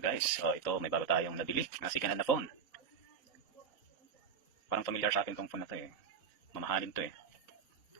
guys. So ito, may bago tayong nabili na second hand na phone. Parang familiar sa akin tong phone na to eh. Mamahalin to eh.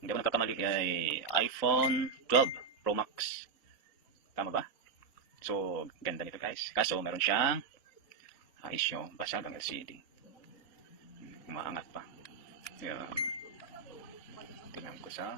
Hindi ako nagkakamali ay iPhone 12 Pro Max. Tama ba? So ganda nito guys. Kaso meron siyang ayos yung basagang LCD. Umaangat pa. Yeah. Tingnan ko sa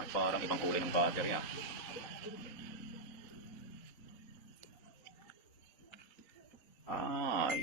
ay parang ibang uri ng battery ah.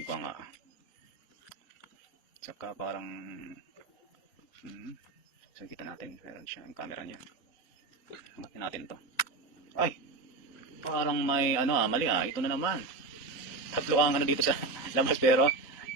Iba nga. Saka parang so kita natin, meron siya yung camera niya. Hanapin natin to. Ay! Parang may mali ah. Ito na naman. Tatlo ang dito sa labas pero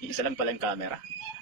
isa lang pala yung camera.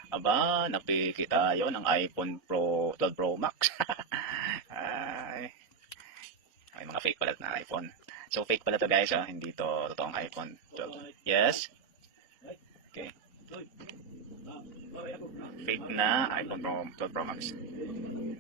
Aba, napiki tayo ng iPhone 12 Pro Max. ay mga fake pala na iPhone. So fake pala to guys, hindi to totoong iPhone 12. Yes? Okay. Fake na iPhone 12 Pro Max.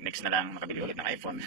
Next na lang makabili ulit ng iPhone.